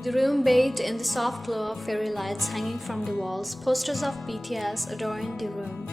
The room bathed in the soft glow of fairy lights hanging from the walls, posters of BTS adorned the room.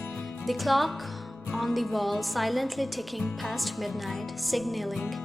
The clock on the wall silently ticking past midnight, signaling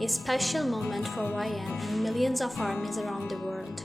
a special moment for YN and millions of armies around the world.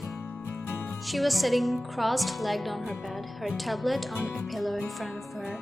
She was sitting crossed-legged on her bed, her tablet on a pillow in front of her.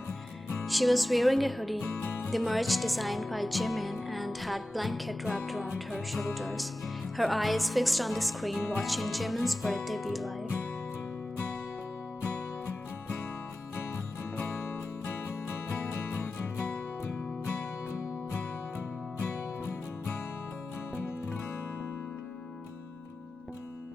She was wearing a hoodie, the merch designed by Jimin, and had blanket wrapped around her shoulders, her eyes fixed on the screen watching Jimin's birthday be live.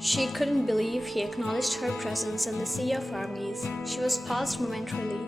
She couldn't believe he acknowledged her presence in the sea of armies. She was paused momentarily,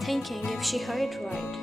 thinking if she heard right.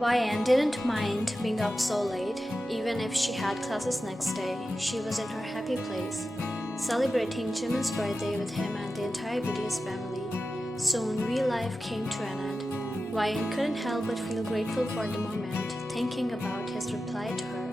YN didn't mind being up so late, even if she had classes next day. She was in her happy place, celebrating Jimin's birthday with him and the entire BTS family. Soon, real life came to an end. YN couldn't help but feel grateful for the moment, thinking about his reply to her.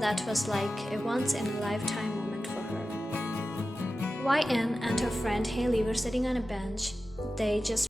That was like a once-in-a-lifetime moment for her. YN and her friend Haley were sitting on a bench. They just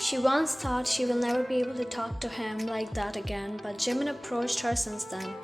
She once thought she will never be able to talk to him like that again, but Jimin approached her since then.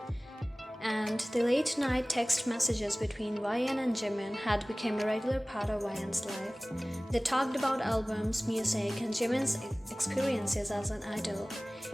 And the late night text messages between YN and Jimin had become a regular part of YN's life. They talked about albums, music, and Jimin's experiences as an idol.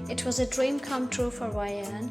It was a dream come true for YN,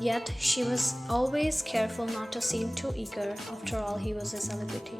yet she was always careful not to seem too eager. After all, he was a celebrity.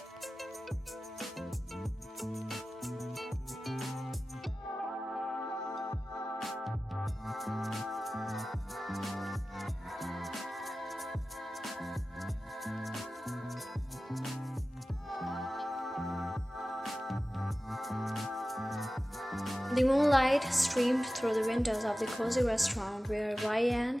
The moonlight streamed through the windows of the cozy restaurant where YN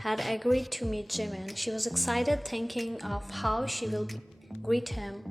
had agreed to meet Jimin. She was excited, thinking of how she will greet him,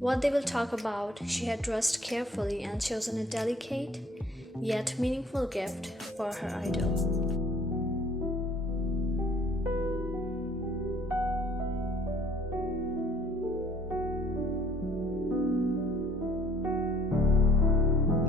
what they will talk about. She had dressed carefully and chosen a delicate yet meaningful gift for her idol.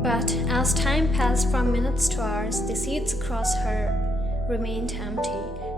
But as time passed from minutes to hours, the seats across her remained empty,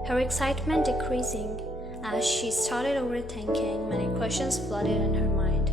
her excitement decreasing as she started overthinking. Many questions flooded in her mind.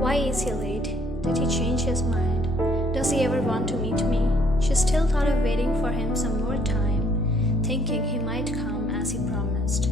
Why is he late? Did he change his mind? Does he ever want to meet me? She still thought of waiting for him some more time, thinking he might come as he promised.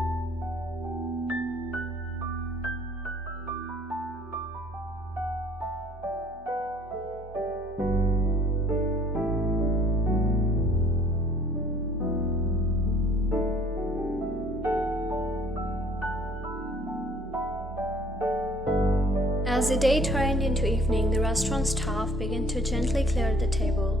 As the day turned into evening, the restaurant staff began to gently clear the table,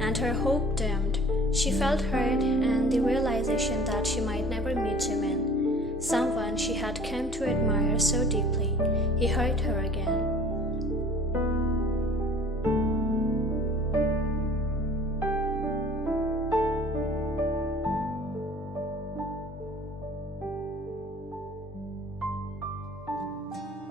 and her hope dimmed. She felt hurt and the realization that she might never meet Jimin, someone she had come to admire so deeply. He hurt her again.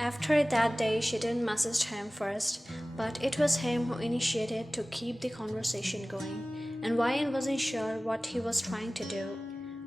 After that day, she didn't message him first, but it was him who initiated to keep the conversation going, and YN wasn't sure what he was trying to do.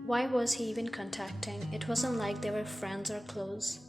Why was he even contacting? It wasn't like they were friends or close.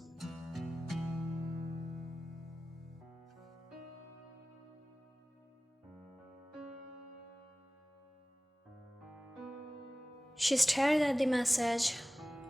She stared at the message.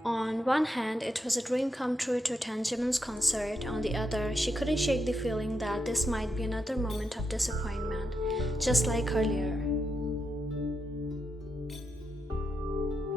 On one hand, it was a dream come true to attend Jimin's concert. On the other, she couldn't shake the feeling that this might be another moment of disappointment, just like earlier.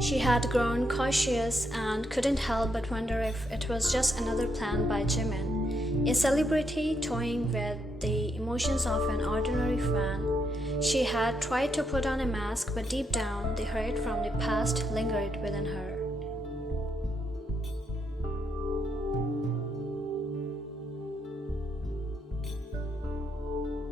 She had grown cautious and couldn't help but wonder if it was just another plan by Jimin, a celebrity toying with the emotions of an ordinary fan. She had tried to put on a mask, but deep down, the hurt from the past lingered within her.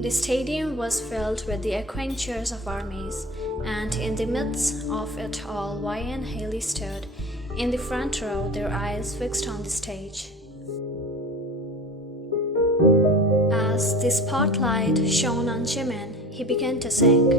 The stadium was filled with the echoing cheers of armies, and in the midst of it all, YN Haley stood in the front row, their eyes fixed on the stage. As the spotlight shone on Jimin, he began to sing.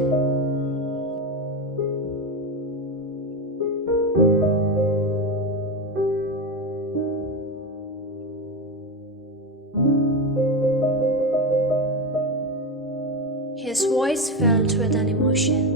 His voice filled with an emotion.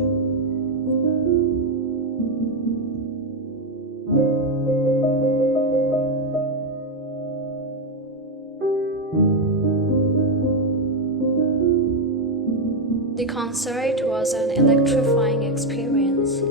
The concert was an electrifying experience,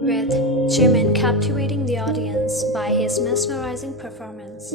with Jimin captivating the audience by his mesmerizing performance.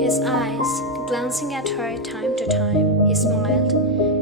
His eyes glancing at her time to time, he smiled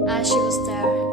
as she was there.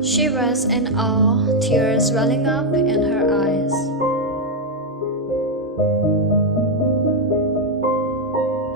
She was in awe, tears welling up in her eyes.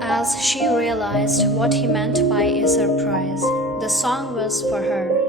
As she realized what he meant by a surprise, the song was for her.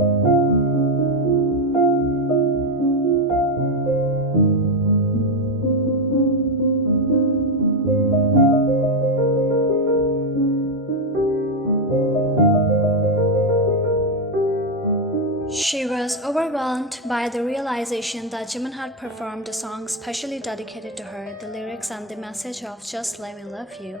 She was overwhelmed by the realization that Jimin had performed a song specially dedicated to her, the lyrics and the message of "Just Let Me Love You."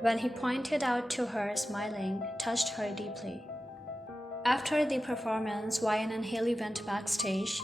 When he pointed out to her, smiling, touched her deeply. After the performance, YN and Haley went backstage.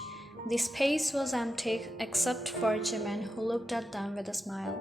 The space was empty except for Jimin, who looked at them with a smile.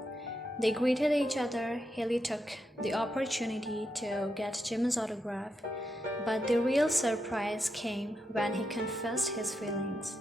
They greeted each other. Haley took the opportunity to get Jimin's autograph, but the real surprise came when he confessed his feelings.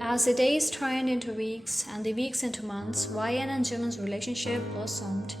As the days turned into weeks and the weeks into months, YN and Jimin's relationship blossomed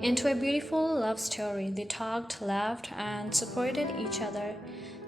into a beautiful love story. They talked, laughed, and supported each other.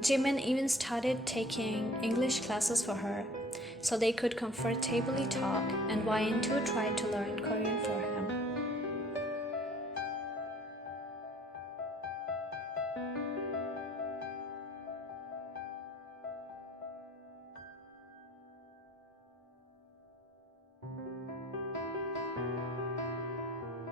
Jimin even started taking English classes for her so they could comfortably talk, and YN too tried to learn Korean for him.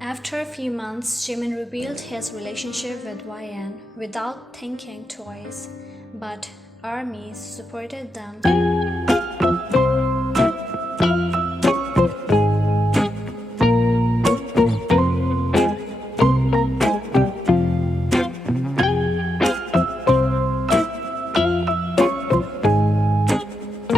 After a few months, Jimin revealed his relationship with YN without thinking twice, but ARMY supported them